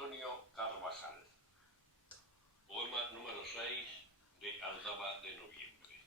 Antonio Carvajal. Poema número 6 de Aldaba de Noviembre.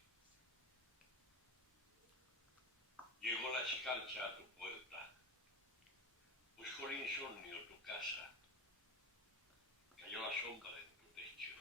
Llegó la escarcha a tu puerta, buscó el insomnio tu casa, cayó la sombra en tu techo,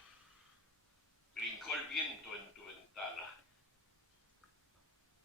brincó el viento en tu ventana,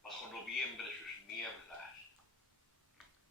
bajo noviembre sus nieblas,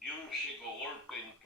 dio un seco golpe en tu